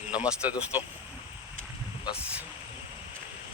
नमस्ते दोस्तों। बस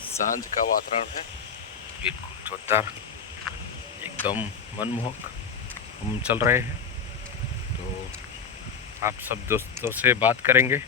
सांझ का वातावरण है, बिल्कुल जोरदार, एकदम मनमोहक। हम चल रहे हैं तो आप सब दोस्तों से बात करेंगे।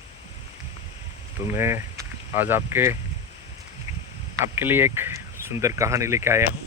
तो मैं आज आपके लिए एक सुंदर कहानी लेके आया हूँ।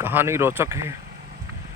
कहानी रोचक है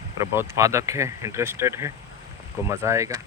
और बहुत पादक है, इंटरेस्टेड है, आपको मज़ा आएगा।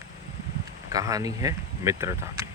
कहानी है मित्रता की।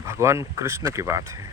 भगवान कृष्ण की बात है।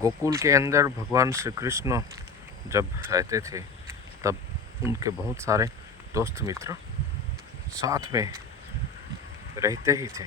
गोकुल के अंदर भगवान श्री कृष्ण जब रहते थे तब उनके बहुत सारे दोस्त मित्र साथ में रहते ही थे।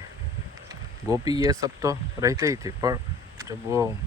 गोपी ये सब तो रहते ही थे, पर जब वो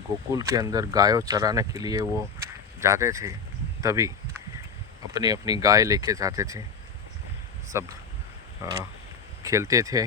गोकुल के अंदर गायों चराने के लिए वो जाते थे तभी अपनी अपनी गाय लेके जाते थे। सब खेलते थे,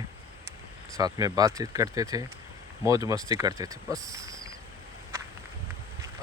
साथ में बातचीत करते थे, मौज मस्ती करते थे। बस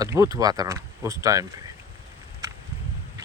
अद्भुत वातावरण उस टाइम पे।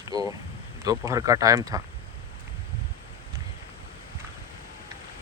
तो दोपहर का टाइम था।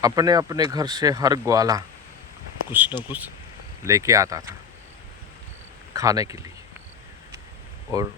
अपने अपने घर से हर ग्वाला कुछ न कुछ लेके आता था खाने के लिए, और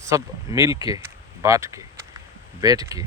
सब मिल के बांट के बैठ के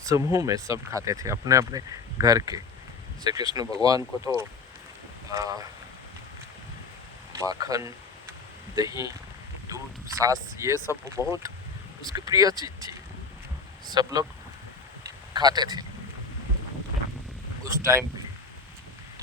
समूह में सब खाते थे अपने अपने घर के। श्री कृष्ण भगवान को तो माखन, दही, दूध, छाछ ये सब बहुत उसकी प्रिय चीज़ थी। सब लोग खाते थे। उस टाइम पे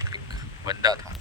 एक बंदा था,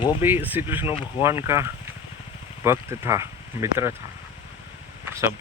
वो भी श्री कृष्ण भगवान का भक्त था, मित्र था। सब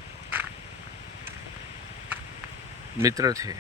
मित्र थे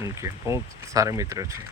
उनके, बहुत सारे मित्र थे,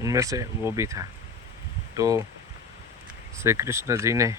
उनमें से वो भी था। तो श्री कृष्ण जी ने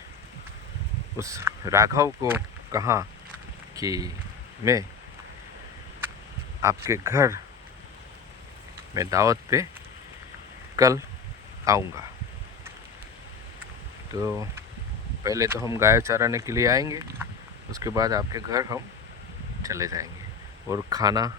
उस राघव को कहा कि मैं आपके घर में दावत पे कल आऊँगा। तो पहले तो हम गाय चराने के लिए आएंगे, उसके बाद आपके घर हम चले जाएंगे और खाना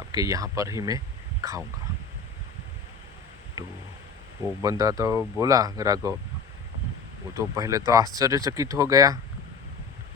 आपके यहाँ पर ही मैं खाऊंगा। तो वो बंदा तो बोला, राघव, वो तो पहले तो आश्चर्यचकित हो गया।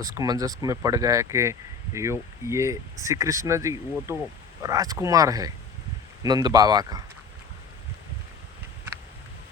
उसको मंजस में पड़ गया कि ये श्री कृष्ण जी वो तो राजकुमार है नंद बाबा का।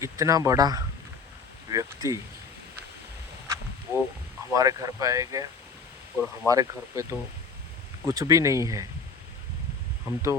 इतना बड़ा व्यक्ति वो हमारे घर पे आएंगे, और हमारे घर पे तो कुछ भी नहीं है, हम तो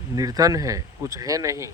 निर्धन है, कुछ है नहीं,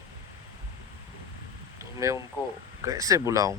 तो मैं उनको कैसे बुलाऊं।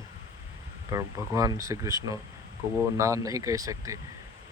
पर भगवान श्री कृष्ण को वो ना नहीं कह सकते।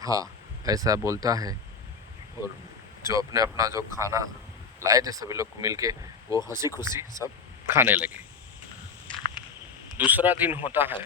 हाँ, ऐसा बोलता है। और जो अपने अपना जो खाना लाए थे सभी लोग मिल के, वो हंसी खुशी सब खाने लगे। दूसरा दिन होता है।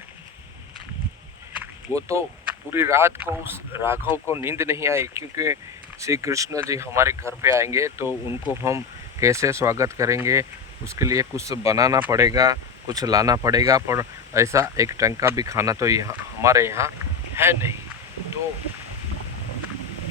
वो तो पूरी रात को उस राघव को नींद नहीं आई, क्योंकि श्री कृष्ण जी हमारे घर पे आएंगे तो उनको हम कैसे स्वागत करेंगे, उसके लिए कुछ बनाना पड़ेगा, कुछ लाना पड़ेगा। पर ऐसा एक टंका भी खाना तो यहाँ हमारे यहाँ है नहीं। तो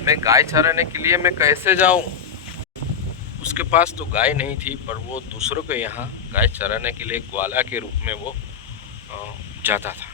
मैं गाय चराने के लिए मैं कैसे जाऊँ। उसके पास तो गाय नहीं थी, पर वो दूसरों के यहाँ गाय चराने के लिए ग्वाला के रूप में वो जाता था।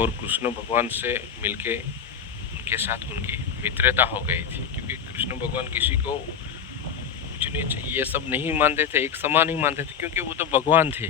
और कृष्ण भगवान से मिलके उनके साथ उनकी मित्रता हो गई थी, क्योंकि कृष्ण भगवान किसी को ऊंच नीच ये सब नहीं मानते थे, एक समान ही मानते थे, क्योंकि वो तो भगवान थे,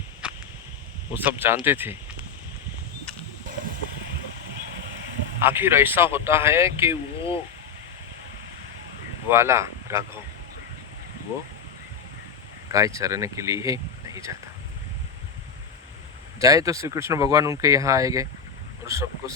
वो सब जानते थे। आखिर ऐसा होता है कि वो वाला राघव वो गाय चराने के लिए ही नहीं जाता। जाए तो श्री कृष्ण भगवान उनके यहाँ आएंगे और सब कुछ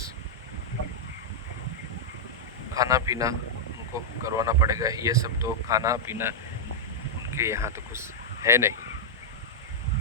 खाना पीना उनको करवाना पड़ेगा। ये सब तो खाना पीना उनके यहाँ तो कुछ है नहीं।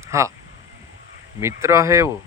हाँ, मित्र है वो,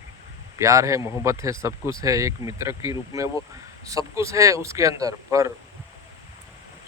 प्यार है, मोहब्बत है, सब कुछ है। एक मित्र के रूप में वो सब कुछ है उसके अंदर, पर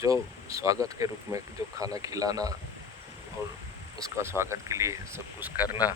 जो स्वागत के रूप में जो खाना खिलाना और उसका स्वागत के लिए सब कुछ करना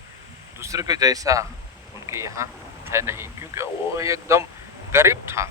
दूसरे के जैसा उनके यहाँ है नहीं, क्योंकि वो एकदम गरीब था।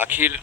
आखिर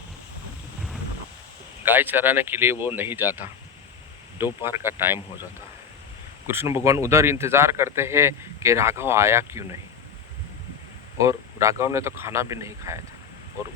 गाय चराने के लिए वो नहीं जाता, दोपहर का टाइम हो जाता है। कृष्ण भगवान उधर इंतज़ार करते हैं कि राघव आया क्यों नहीं, और राघव ने तो खाना भी नहीं खाया था, और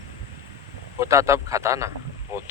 होता तब खाता ना, वो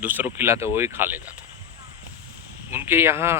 दूसरों को खिलाते वो ही खा लेता था। उनके यहाँ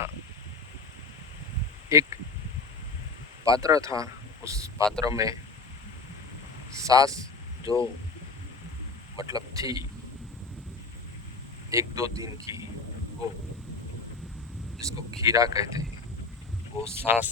एक पात्र था, उस पात्र में सास जो मतलब थी 1-2 दिन की, वो जिसको खीरा कहते हैं, वो सास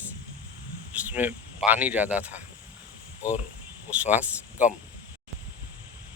जिसमें पानी ज़्यादा था और वो श्वास कम।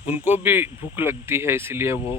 उनको भी भूख लगती है, इसीलिए वो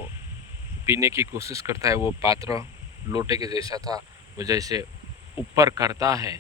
पीने की कोशिश करता है। वो पात्र लोटे के जैसा था, वो जैसे ऊपर करता है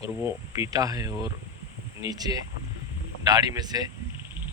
और वो पीता है और नीचे नाड़ी में से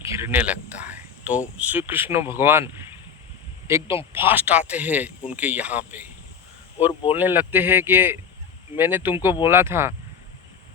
गिरने लगता है। तो श्री कृष्ण भगवान एकदम फास्ट आते हैं उनके यहाँ पे और बोलने लगते हैं कि मैंने तुमको बोला था,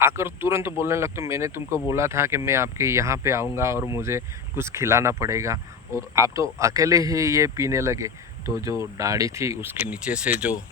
आकर तुरंत बोलने लगते, मैंने तुमको बोला था कि मैं आपके यहाँ पे आऊँगा और मुझे कुछ खिलाना पड़ेगा, और आप तो अकेले ही ये पीने लगे। तो जो डाढ़ी थी उसके नीचे से जो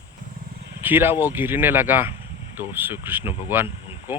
खीरा वो गिरने लगा, तो श्री कृष्ण भगवान उनको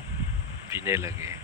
पीने लगे,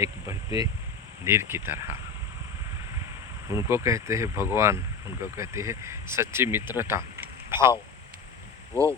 एक बहते नीर की तरह। उनको कहते हैं भगवान, उनको कहते हैं सच्ची मित्रता, भाव। वो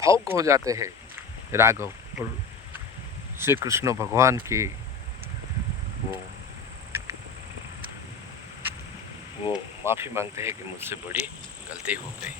भावुक हो जाते हैं राघव, और श्री कृष्ण भगवान की वो माफ़ी मांगते हैं कि मुझसे बड़ी गलती हो गई।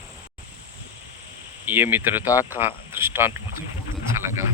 ये मित्रता का दृष्टांत मुझे बहुत अच्छा लगा।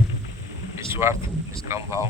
निस्वार्थ निष्काम भाव,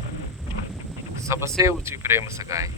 सबसे ऊंची प्रेम सगाई,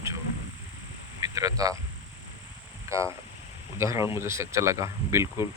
जो मित्रता का उदाहरण मुझे सच्चा लगा। बिल्कुल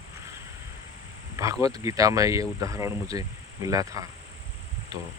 भागवत गीता में ये उदाहरण मुझे मिला था, तो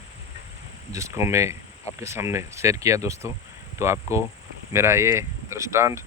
जिसको मैं आपके सामने शेयर किया दोस्तों। तो आपको मेरा ये दृष्टांत,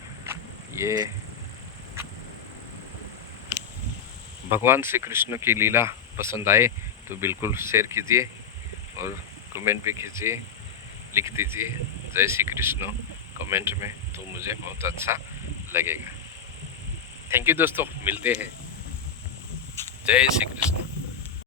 ये भगवान श्री कृष्ण की लीला पसंद आए तो बिल्कुल शेयर कीजिए और कमेंट भी कीजिए, लिख दीजिए जय श्री कृष्ण कमेंट में, तो मुझे बहुत अच्छा लगेगा। थैंक यू दोस्तों, मिलते हैं। जय श्री कृष्ण।